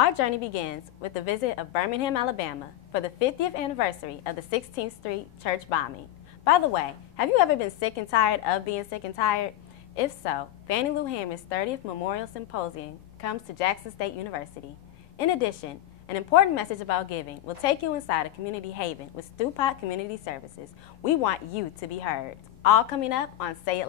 Our journey begins with the visit of Birmingham, Alabama for the 50th anniversary of the 16th Street church bombing. By the way, have you ever been sick and tired of being sick and tired? If so, Fannie Lou Hamer's 30th Memorial Symposium comes to Jackson State University. In addition, an important message about giving will take you inside a community haven with Stewpot Community Services. We want you to be heard. All coming up on Say It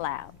Loud.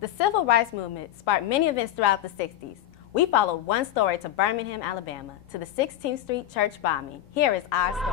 The civil rights movement sparked many events throughout the 60s. We followed one story to Birmingham, Alabama, to the 16th Street church bombing. Here is our story.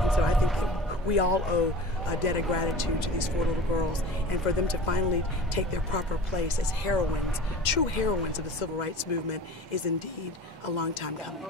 And so I think that we all owe a debt of gratitude to these 4 little girls, and for them to finally take their proper place as heroines, true heroines of the civil rights movement, is indeed a long time coming.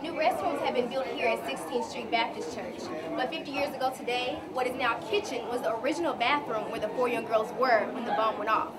New restrooms have been built here at 16th Street Baptist Church, but 50 years ago today, what is now kitchen was the original bathroom where the 4 young girls were when the bomb went off.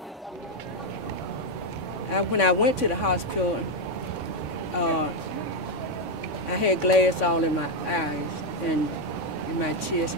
When I went to the hospital, I had glass all in my eyes and in my chest.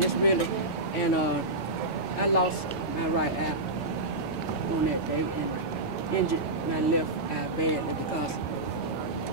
Just really, and I lost my right eye on that day and injured my left eye badly because,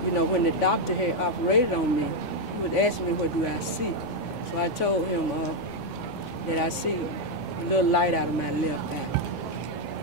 you know, when the doctor had operated on me, he would ask me, what do I see? So I told him that I see a little light out of my left eye.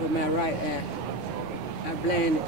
With my right eye, I blinded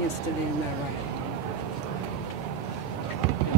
instantly in my right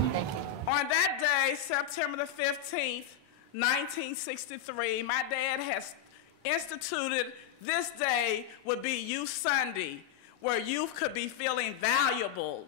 eye. On that day, September the 15th, 1963, my dad has instituted this day would be Youth Sunday, where youth could be feeling valuable.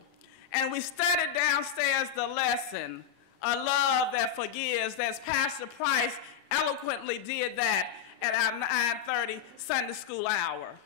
And we studied downstairs the lesson, a love that forgives, as Pastor Price eloquently did that at our 9:30 Sunday school hour.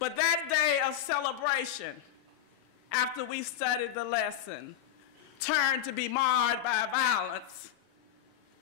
But that day of celebration, after we studied the lesson, turned to be marred by violence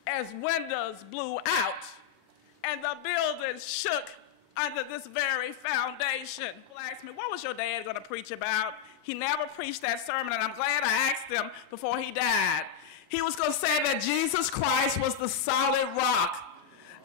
as windows blew out and the building shook under this very foundation. People asked me, what was your dad going to preach about? He never preached that sermon, and I'm glad I asked him before he died. He was going to say that Jesus Christ was the solid rock,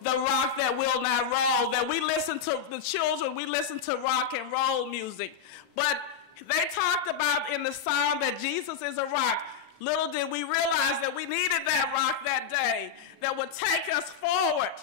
the rock that will not roll, that we listen to, the children, we listen to rock and roll music. But they talked about in the song that Jesus is a rock. Little did we realize that we needed that rock that day that would take us forward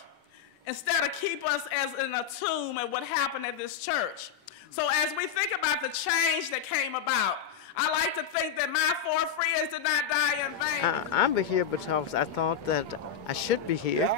instead of keep us as in a tomb at what happened at this church. So as we think about the change that came about, I like to think that my 4 friends did not die in vain. I'm here because I thought that I should be here.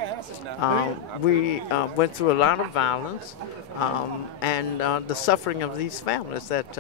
We went through a lot of violence and the suffering of these families that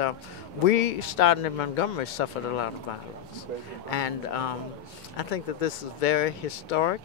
we started in Montgomery suffered a lot of violence. And I think that this is a very historic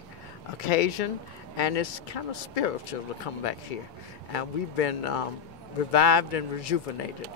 occasion, and it's kind of spiritual to come back here. And we've been revived and rejuvenated.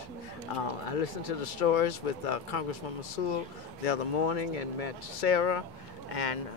I listened to the stories with Congresswoman Sewell the other morning and met Sarah, and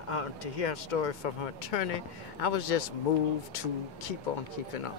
to hear a story from her attorney, I was just moved to keep on keeping on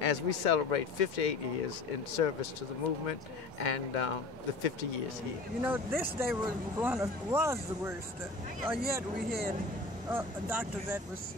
as we celebrate 58 years in service to the movement and the 50 years here. You know, this day was the worst. Yet we had a doctor that was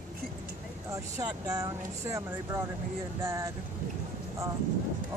shot down in Selma. They brought him here and died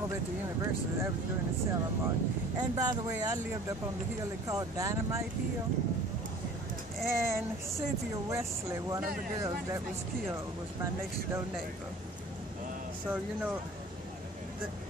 over at the university. That was during the ceremony. And by the way, I lived up on the hill they called Dynamite Hill. And Cynthia Wesley, one of the girls that was killed, was my next door neighbor. So, you know,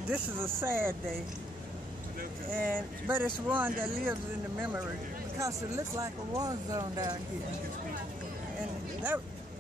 this is a sad day. But it's one that lives in the memory because it looked like a war zone down here. And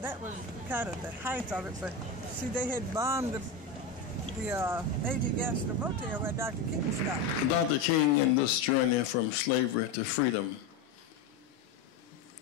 that was kind of the height of it. But see, they had bombed the A.G. Gaster Motel where Dr. King stopped. Dr. King, in this journey from slavery to freedom,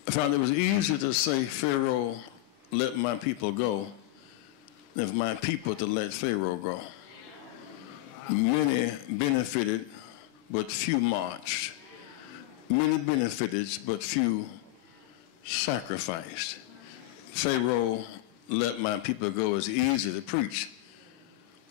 I found it was easier to say, Pharaoh, let my people go, than for my people to let Pharaoh go. Many benefited, but few marched. Many benefited, but few sacrificed. Pharaoh, let my people go is easy to preach.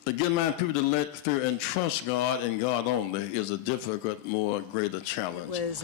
To get my people to let fear and trust God and God only is a difficult, more greater challenge. It was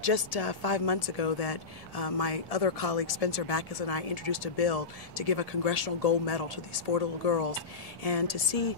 just 5 months ago that my other colleague Spencer Backus and I introduced a bill to give a congressional gold medal to these 4 little girls, and to see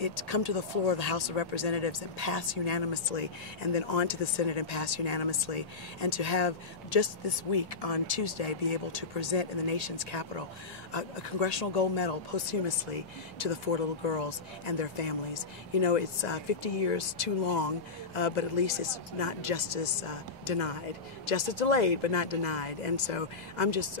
it come to the floor of the House of Representatives and pass unanimously, and then on to the Senate and pass unanimously, and to have just this week on Tuesday be able to present in the nation's capital a congressional gold medal posthumously to the 4 little girls and their families. You know, it's 50 years too long, but at least it's not justice denied. Justice delayed, but not denied. And so I'm just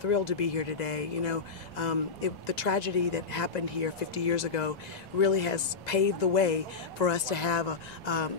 thrilled to be here today. You know, the tragedy that happened here 50 years ago really has paved the way for us to have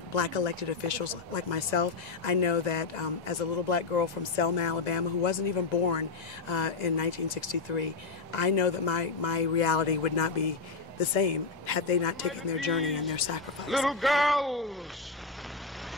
black elected officials like myself. I know that as a little black girl from Selma, Alabama, who wasn't even born in 1963, I know that my reality would not be the same had they not taken their journey and their sacrifice. Little girls,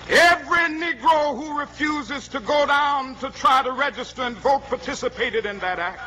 every Negro who refuses to go down to try to register and vote participated in that act.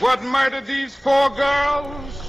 What murdered these 4 girls?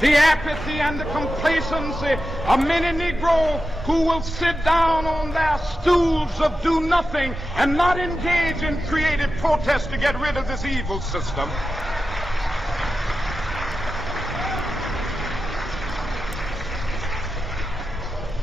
The apathy and the complacency of many Negroes who will sit down on their stools of do nothing and not engage in creative protest to get rid of this evil system.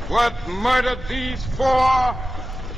What murdered these 4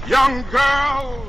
young girls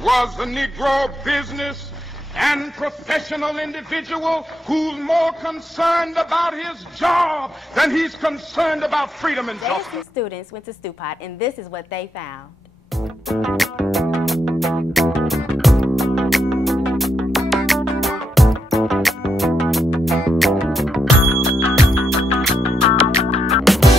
was the Negro business and professional individual who's more concerned about his job than he's concerned about freedom and justice. JSU students went to Stupot, and this is what they found.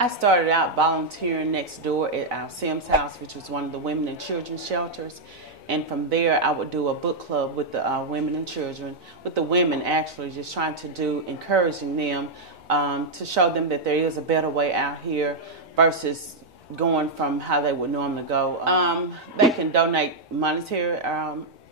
I started out volunteering next door at our Sims house, which was one of the women and children's shelters. And from there, I would do a book club with the women and children, with the women actually, just trying to encouraging them to show them that there is a better way out here versus going from how they would normally go. They can donate monetary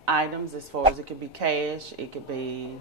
items, as far as it could be cash, it could be,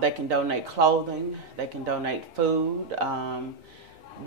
they can donate clothing, they can donate food.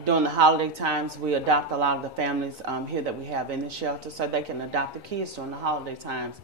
During the holiday times, we adopt a lot of the families here that we have in the shelter, so they can adopt the kids during the holiday times.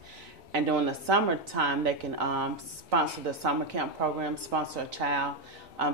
And during the summertime, they can sponsor the summer camp program, sponsor a child.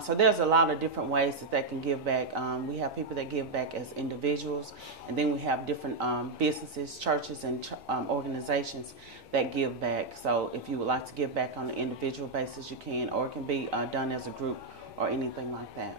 So there's a lot of different ways that they can give back. We have people that give back as individuals, and then we have different businesses, churches, and organizations that give back. So if you would like to give back on an individual basis, you can, or it can be done as a group or anything like that.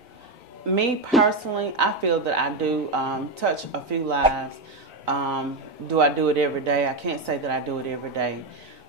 Me personally, I feel that I do touch a few lives. Do I do it every day? I can't say that I do it every day.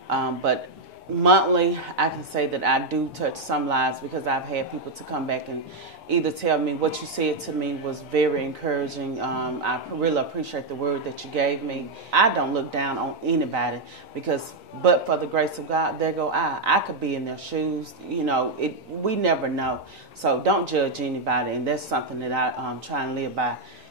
But monthly, I can say that I do touch some lives, because I've had people to come back and either tell me what you said to me was very encouraging. I really appreciate the word that you gave me. I don't look down on anybody, because but for the grace of God, there go I. I could be in their shoes. You know, we never know. So don't judge anybody, and that's something that I try and live by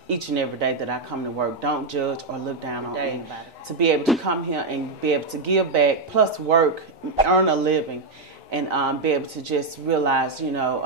each and every day that I come to work. Don't judge or look down on anybody. To be able to come here and be able to give back, plus work, earn a living, and be able to just realize, you know,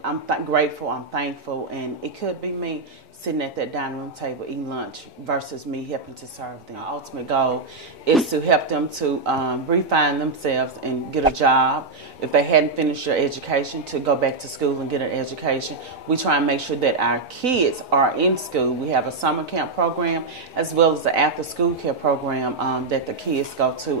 I'm grateful, I'm thankful, and it could be me sitting at that dining room table eating lunch versus me helping to serve them. Our ultimate goal is to help them to refine themselves and get a job. If they hadn't finished their education, to go back to school and get an education. We try and make sure that our kids are in school. We have a summer camp program as well as the after school care program that the kids go to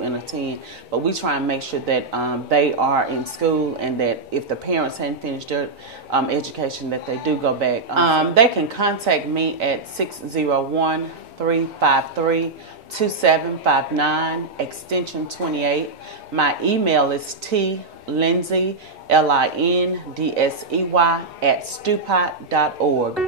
and attend. But we try and make sure that they are in school, and that if the parents hadn't finished their education, that they do go back. They can contact me at 601-353-2759, extension 28. My email is tlindsay, lindsey@stupot.org.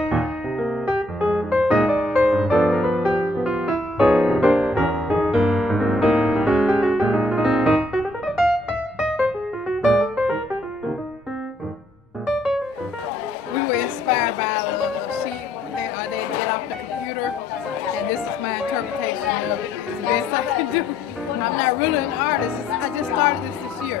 I'm not really an artist. I just started this year.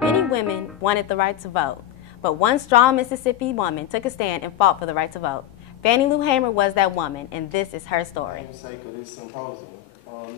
Many women wanted the right to vote, but one strong Mississippi woman took a stand and fought for the right to vote. Fannie Lou Hamer was that woman, and this is her story. For the sake of this symposium,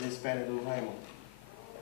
Miss Fannie Lou Hamer.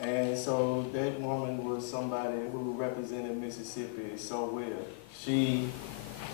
And so that woman was somebody who represented Mississippi so well. She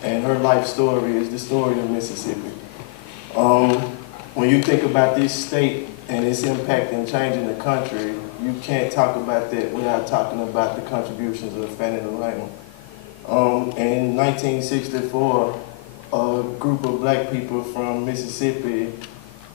and her life story is the story of Mississippi. When you think about this state and its impact in changing the country, you can't talk about that without talking about the contributions of Fannie Lou Hamer. In 1964, a group of black people from Mississippi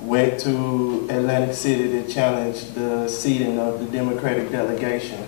went to Atlantic City to challenge the seating of the Democratic delegation,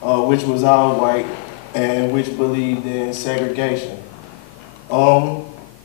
which was all white and which believed in segregation.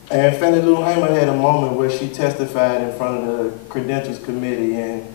And Fannie Lou Hamer had a moment where she testified in front of the Credentials Committee, and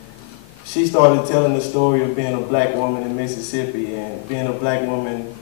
she started telling the story of being a black woman in Mississippi and being a black woman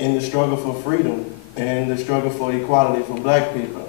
in the struggle for freedom and the struggle for equality for black people.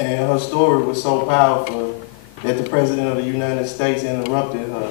And her story was so powerful that the President of the United States interrupted her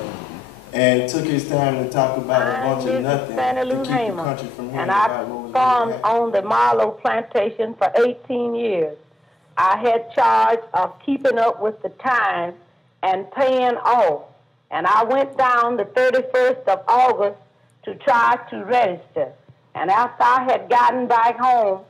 and took his time to talk about a bunch of nothing to keep the country from hearing about what was farmed on the Marlowe plantation for 18 years. I had charge of keeping up with the time and paying off. And I went down the 31st of August to try to register. And after I had gotten back home,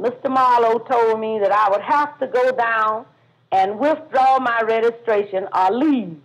Mr. Marlowe told me that I would have to go down and withdraw my registration or leave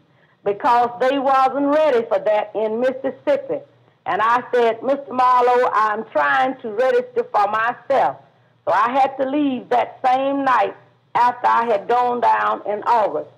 because they wasn't ready for that in Mississippi. And I said, Mr. Marlowe, I'm trying to register for myself. So I had to leave that same night after I had gone down in August.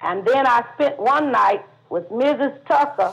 And then I spent one night with Mrs. Tucker,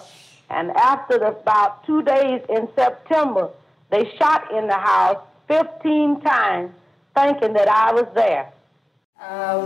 and after about 2 days in September, they shot in the house 15 times, thinking that I was there.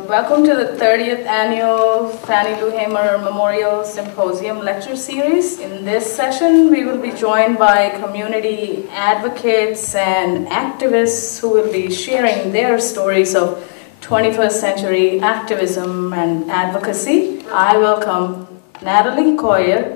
Welcome to the 30th Annual Fannie Lou Hamer Memorial Symposium Lecture Series. In this session, we will be joined by community advocates and activists who will be sharing their stories of 21st century activism and advocacy. I welcome Natalie Coyer,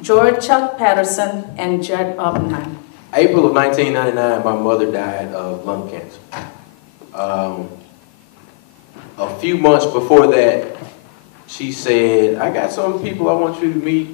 George Chuck Patterson, and Judd Oppenheim. April of 1999, my mother died of lung cancer. A few months before that, she said, I got some people I want you to meet.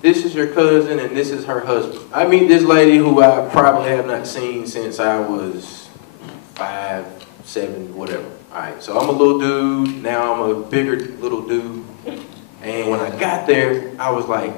This is your cousin and this is her husband. I meet this lady who I probably have not seen since I was 5, 7, whatever. All right, so I'm a little dude, now I'm a bigger little dude. And when I got there, I was like,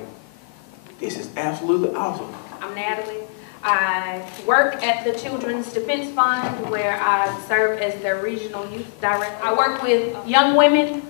this is absolutely awesome. I'm Natalie. I work at the Children's Defense Fund where I serve as their regional youth director. I work with young women,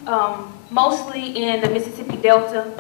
mostly in the Mississippi Delta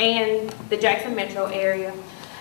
and the Jackson metro area.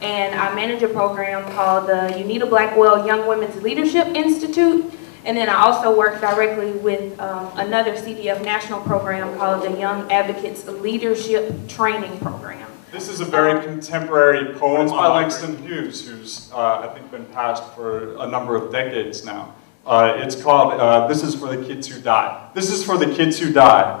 And I manage a program called the Unita Blackwell Young Women's Leadership Institute. And then I also work directly with another CDF national program called the Young Advocates Leadership Training Program. This is a very contemporary poem by Langston Hughes, who's, I think, been passed for a number of decades now. It's called, This is for the Kids Who Die. This is for the kids who die,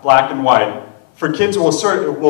black and white. For kids will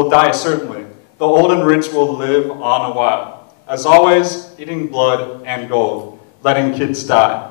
die certainly. The old and rich will live on a while. As always, eating blood and gold, letting kids die.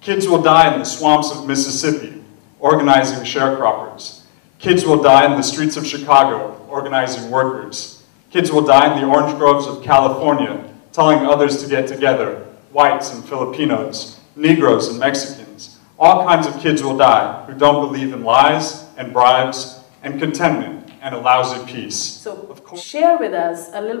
Kids will die in the swamps of Mississippi, organizing sharecroppers. Kids will die in the streets of Chicago, organizing workers. Kids will die in the orange groves of California, telling others to get together, whites and Filipinos, Negroes and Mexicans. All kinds of kids will die who don't believe in lies and bribes and contentment and a lousy peace. So share with us a little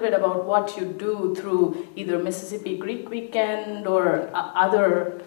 bit about what you do through either Mississippi Greek Weekend or other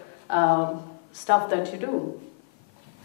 stuff that you do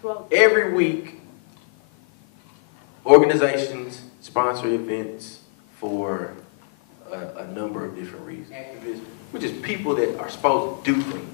throughout. Every week, organizations sponsor events for a number of different reasons. Activists, which is people that are supposed to do things.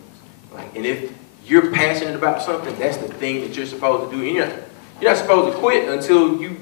Like, and if you're passionate about something, that's the thing that you're supposed to do. And you're not supposed to quit until you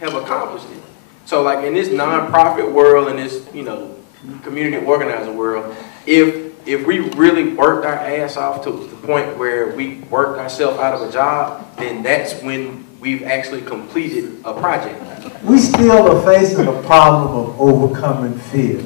have accomplished it. So like in this nonprofit world, in this, you know, community organizing world, if we really worked our ass off to the point where we worked ourselves out of a job, then that's when we've actually completed a project. We still are facing a problem of overcoming fear.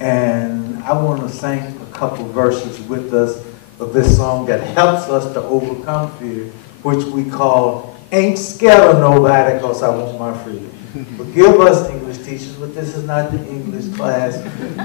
And I want to sing a couple verses with us of this song that helps us to overcome fear, which we call Ain't Scared of Nobody Cause I Want My Freedom. Forgive us, English teachers, but this is not the English class.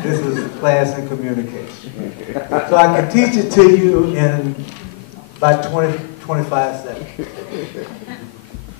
This is a class in communication. So I can teach it to you in about 25 seconds.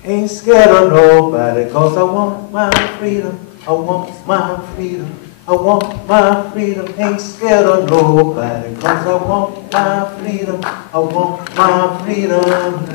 Ain't scared of nobody, cause I want my freedom. I want my freedom. I want my freedom. Ain't scared of nobody, cause I want my freedom. I want my freedom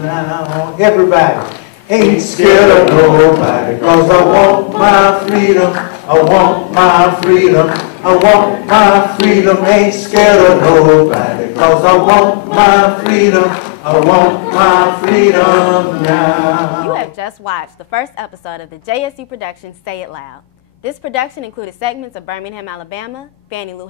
now. Everybody. Ain't scared of nobody, cause I want my freedom. I want my freedom. I want my freedom. Ain't scared of nobody, cause I want my freedom. I want my freedom now. You have just watched the first episode of the JSU production Say It Loud. This production included segments of Birmingham, Alabama, Fannie Lou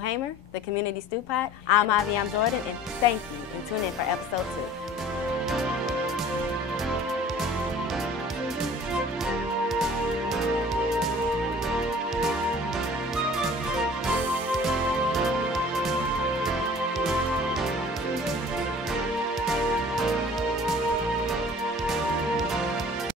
Hamer, the Community Stew Pot. I'm Aviam Jordan, and thank you, and tune in for episode 2.